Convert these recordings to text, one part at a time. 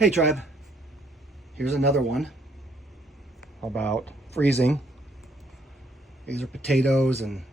Hey tribe, here's another one about freezing. These are potatoes and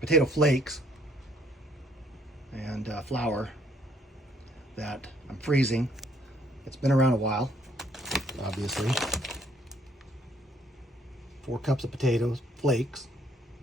potato flakes and flour that I'm freezing. It's been around a while, obviously. 4 cups of potatoes, flakes,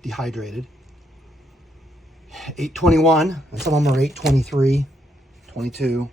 dehydrated. 821, and some of them are 823, 22.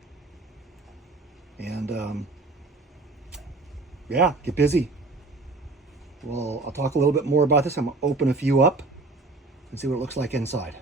And yeah, get busy. Well, I'll talk a little bit more about this. I'm gonna open a few up and see what it looks like inside.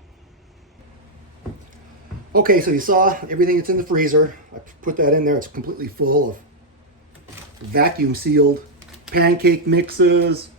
Okay, so you saw everything that's in the freezer. I put that in there. It's completely full of vacuum sealed pancake mixes.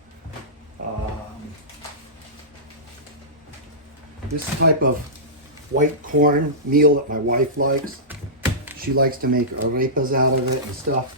This type of white corn meal that my wife likes. She likes to make arepas out of it and stuff.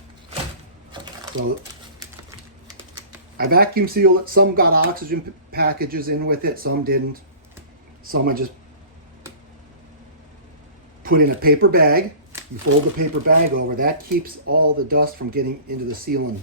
So I vacuum sealed it. Some got oxygen packages in with it, some didn't. Some I just put in a paper bag. You fold the paper bag over. That keeps all the dust from getting into the seal and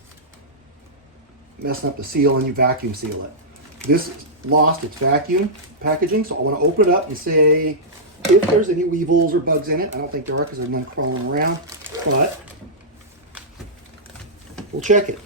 messing up the seal, and you vacuum seal it. This lost its vacuum packaging, so I want to open it up and say if there's any weevils or bugs in it. I don't think there are because there's none crawling around, but we'll check it.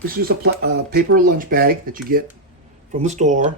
This is just a paper lunch bag that you get from the store.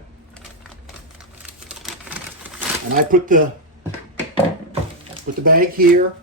And I put the bag here.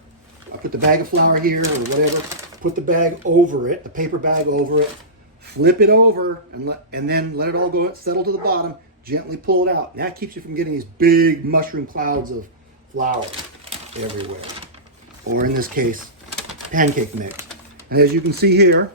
I put the bag of flour here or whatever. Put the bag over it, the paper bag over it. Flip it over and then let it all go settle to the bottom. Gently pull it out. And that keeps you from getting these big mushroom clouds of flour everywhere. Or in this case, pancake mix. And as you can see here,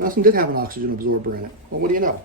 this one did have an oxygen absorber in it. Well, what do you know?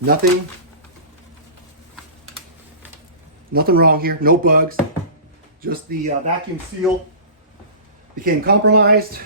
Nothing wrong here. No bugs. Just the vacuum seal became compromised.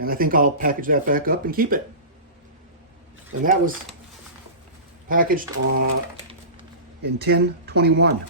And I think I'll package that back up and keep it. And that was packaged in 1021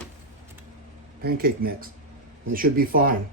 pancake mix. And it should be fine.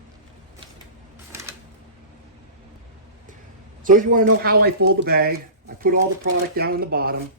So if you want to know how I fold the bag, I put all the product down in the bottom.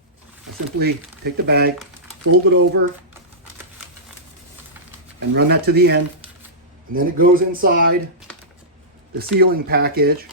I simply take the bag, fold it over, and run that to the end. And then it goes inside the sealing package,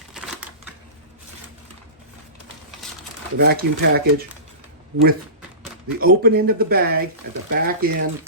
the vacuum package, with the open end of the bag at the back end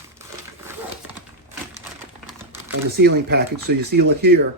of the sealing package. So you seal it here.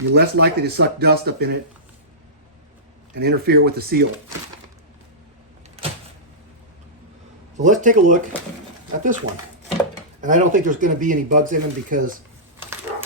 You're less likely to suck dust up in it and interfere with the seal. So let's take a look at this one. And I don't think there's going to be any bugs in them because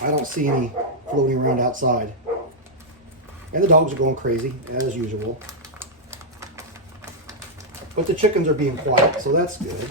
I don't see any floating around outside. And the dogs are going crazy, as usual. But the chickens are being quiet, so that's good.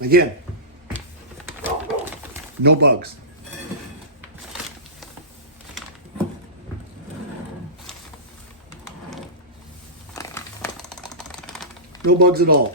Again, no bugs. No bugs at all.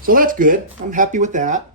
So that's good. I'm happy with that.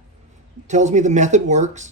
It tells me the method works.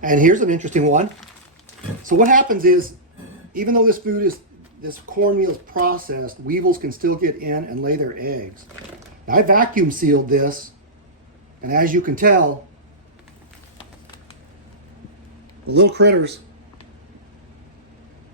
And here's an interesting one. So what happens is, even though this cornmeal is processed, weevils can still get in and lay their eggs. Now, I vacuum sealed this, and as you can tell, the little critters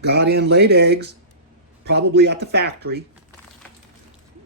got in, laid eggs, probably at the factory.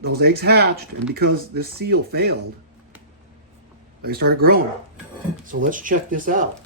Those eggs hatched, and because this seal failed, they started growing. So let's check this out.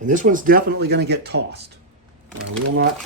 And this one's definitely going to get tossed. We will not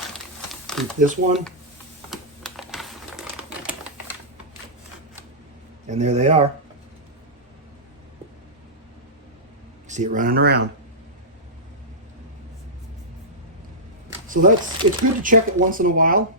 keep this one. And there they are. See it running around. So it's good to check it once in a while.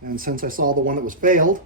And since I saw the one that was failed,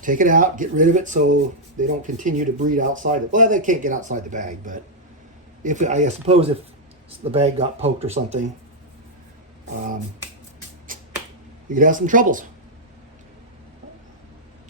take it out, get rid of it so they don't continue to breed outside it. Well, they can't get outside the bag, but I suppose if the bag got poked or something, you could have some troubles.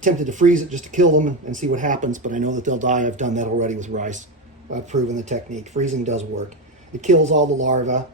Tempted to freeze it just to kill them and see what happens, but I know that they'll die. I've done that already with rice. I've proven the technique. Freezing does work. It kills all the larvae,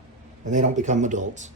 and they don't become adults.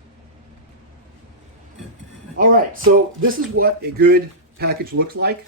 All right, so this is what a good package looks like.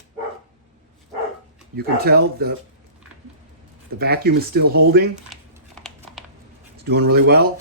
You can tell the vacuum is still holding. It's doing really well.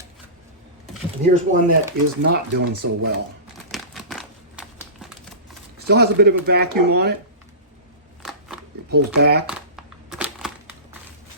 And here's one that is not doing so well. Still has a bit of a vacuum on it. It pulls back,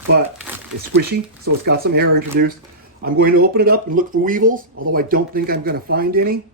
but it's squishy, so it's got some air introduced. I'm going to open it up and look for weevils, although I don't think I'm going to find any.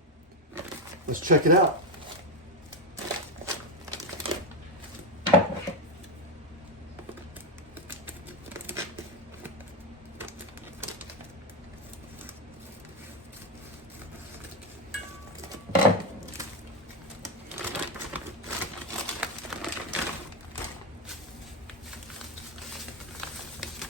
Let's check it out.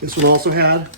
This one also had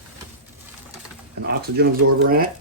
an oxygen absorber in it.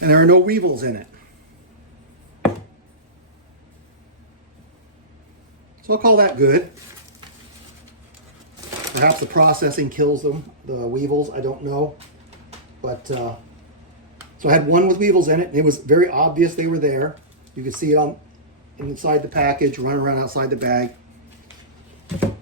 And there are no weevils in it. So I'll call that good. Perhaps the processing kills them, the weevils, I don't know. But so I had one with weevils in it, and it was very obvious they were there. You could see it inside the package, running around outside the bag.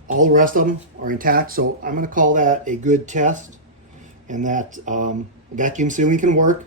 All the rest of them are intact, so I'm going to call that a good test, and that vacuum sealing can work.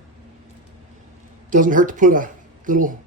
Doesn't hurt to put a little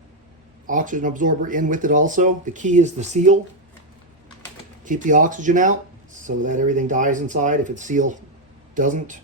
oxygen absorber in with it also. The key is the seal. Keep the oxygen out so that everything dies inside. If its seal doesn't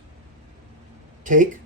take,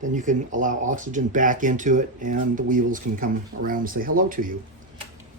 then you can allow oxygen back into it and the weevils can come around and say hello to you.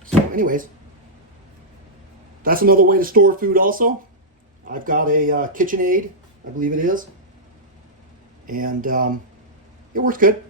So anyways, that's another way to store food also. I've got a KitchenAid, I believe it is. And it works good.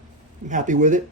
I'm happy with it.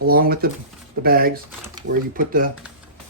Along with the bags where you put the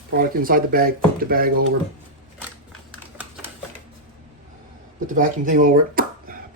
product inside the bag, put the bag over, put the vacuum thing over it,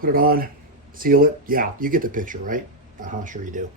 put it on, seal it. Yeah, you get the picture, right? Sure you do.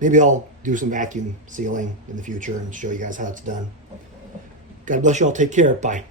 Maybe I'll do some vacuum sealing in the future and show you guys how it's done. God bless you all. Take care. Bye.